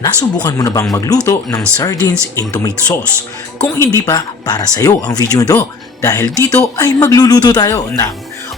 Nasubukan mo na bang magluto ng sardines in tomato sauce? Kung hindi pa, para sa'yo ang video nito. Dahil dito ay magluluto tayo ng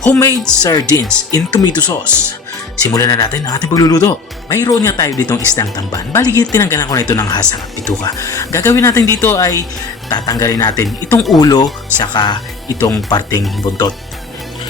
homemade sardines in tomato sauce. Simulan na natin ang ating pagluluto. Mayroon nga tayo ditong isdang tamban. Bali, tinanggalan ko na ito ng hasang at bituka. Gagawin natin dito ay tatanggalin natin itong ulo saka itong parting buntot.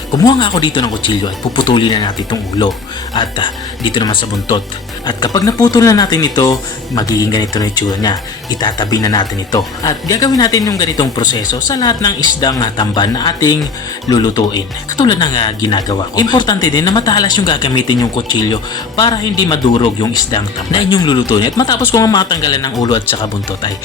Kumuha nga ako dito ng kutsilyo at puputulin na natin itong ulo at dito naman sa buntot. At kapag naputol na natin ito, magiging ganito na itsura niya. Itatabi na natin ito. At gagawin natin yung ganitong proseso sa lahat ng isdang tamban na ating lulutuin. Katulad ng ginagawa ko. Importante din na matalas yung gagamitin yung kutsilyo para hindi madurog yung isdang tamban na inyong lulutuin. At matapos kung matanggalan ng ulo at saka buntot ay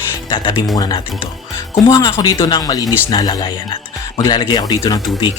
itatabi muna natin to. Kumuha nga ako dito ng malinis na lagayan at maglalagay ako dito ng tubig.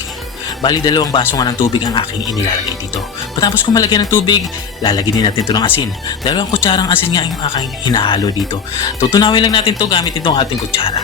Bali, 2 baso nga ng tubig ang aking inilalagay dito. Patapos kung malagyan ng tubig, lalagyan din natin ito ng asin. 2 kutsarang asin nga yung aking hinahalo dito. Tutunawin lang natin ito gamit itong ating kutsara.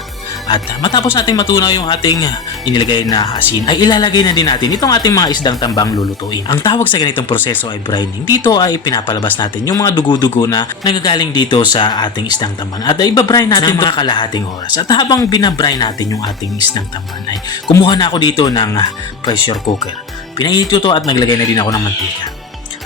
At matapos natin matunaw yung ating inilagay na asin, ay ilalagay na din natin itong ating mga isdang tambang lulutuin. Ang tawag sa ganitong proseso ay brining. Dito ay pinapalabas natin yung mga dugo-dugo na nagagaling dito sa ating isdang tamban. At ibabrine natin mga kalahating oras. At habang binabrine natin yung ating isdang tamban, ay kumuha na ako dito ng pressure cooker. Pinainit ko to at naglagay na din ako ng mantika.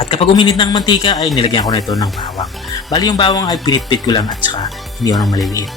At kapag uminit ng mantika ay nilagyan ko na ito ng bawang. Bali, yung bawang ay pinitpit ko lang at saka hindi ako ng maliliit.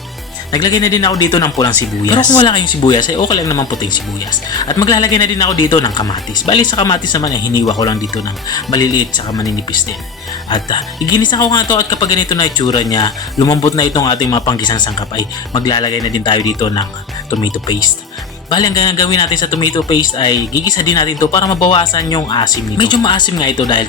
Naglagay na din ako dito ng pulang sibuyas. Pero kung wala kayong sibuyas ay okay lang naman puting sibuyas. At maglalagay na din ako dito ng kamatis. Bali, sa kamatis naman ay hiniwa ko lang dito ng maliliit saka maninipis din. At iginisa ko nga to at kapag ganito na itsura niya, lumambot na itong ating mga panggisang sangkap ay maglalagay na din tayo dito ng tomato paste. Bali, ang gagawin natin sa tomato paste ay gigisa din natin to para mabawasan yung asim nito. Medyo maasim nga ito dahil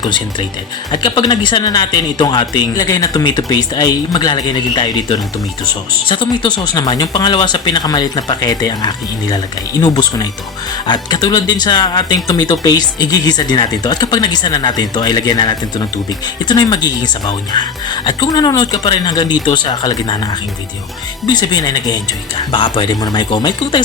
concentrated. At kapag nagisa na natin itong ating lagay na tomato paste ay maglalagay na din tayo dito ng tomato sauce. Sa tomato sauce naman, yung pangalawa sa pinakamalit na pakete ang aking inilalagay. Inubos ko na ito. At katulad din sa ating tomato paste, igigisa din natin to. At kapag nagisa na natin to ay lagyan na natin to ng tubig. Ito na yung magiging sabaw niya. At kung nanonood ka pa rin hanggang dito sa kalagitnaan ng aking video, ibig sabihin ay nag-enjoy ka. Baka pwede mo na may comment kung tayo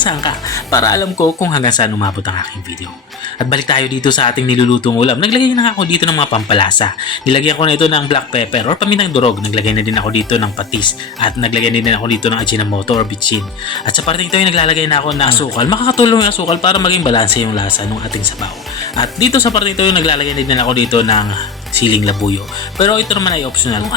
saan ka, para alam ko kung hanggang saan umabot ang aking video. At balik tayo dito sa ating nilulutong ulam. Naglagay na ako dito ng mga pampalasa. Nilagyan ko na ito ng black pepper or pamintang durog. Naglagay na din ako dito ng patis. At naglagay na din ako dito ng ajinomoto or bitchin. At sa parte ito ay naglalagay na ako ng asukal. Makakatulong yung asukal para maging balanse yung lasa ng ating sabaw. At dito sa parte ito ay naglalagay na din ako dito ng siling labuyo. Pero ito naman ay optional. Kung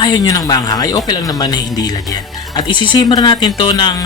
ayaw nyo ng manghang ay okay lang naman na hindi ilagyan. At isisimmer natin to ng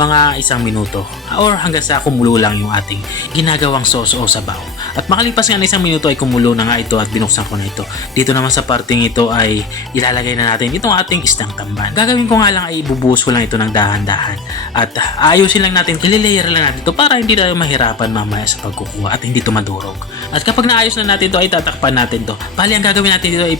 mga 1 minuto or hanggang sa kumulo lang yung ating ginagawang sauce o sabaw. At makalipas nga ng 1 minuto ay kumulo na nga ito at binuksan ko na ito. Dito naman sa parting ito ay ilalagay na natin itong ating isdang tamban. Gagawin ko nga lang ay ibubuhos ko lang ito ng dahan-dahan. At ayusin lang natin, ililayer lang natin ito para hindi tayo mahirapan mamaya sa pagkukuha at hindi ito madurog. At kapag naayos na natin ito ay tatakpan natin ito. Bali, ang gagawin natin dito ay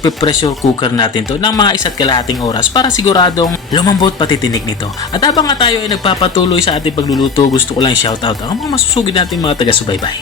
pressure cooker natin ito ng mga 1.5 oras para siguradong lumambot pati tinik nito. At habang nga tayo ay nagpapatuloy sa ating pagluluto, gusto ko lang shoutout ang mga masusugid natin mga taga-subaybay.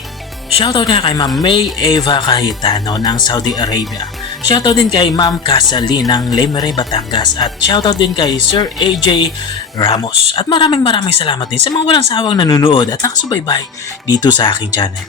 Shoutout nga kay Ma'am May Eva Cayetano ng Saudi Arabia. Shoutout din kay Ma'am Casalin ng Lemery, Batangas. At shoutout din kay Sir AJ Ramos. At maraming salamat din sa mga walang sawang nanonood at nakasubaybay dito sa aking channel.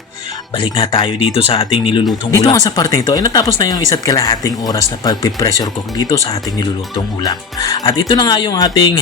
Balik nga tayo dito sa ating nilulutong ulam. Dito nga sa parte nito ay natapos na yung 1.5 oras na pagpipressure cook dito sa ating nilulutong ulam. At ito na nga yung ating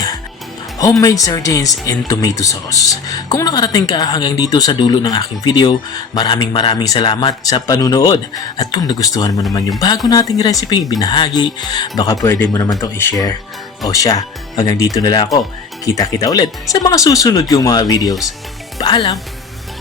homemade sardines and tomato sauce. Kung nakarating ka hanggang dito sa dulo ng aking video, maraming salamat sa panunood. At kung nagustuhan mo naman yung bago nating recipe binahagi, baka pwede mo naman itong i-share. O siya, hanggang dito na lang ako. Kita-kita ulit sa mga susunod kong mga videos. Paalam!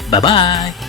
Bye-bye!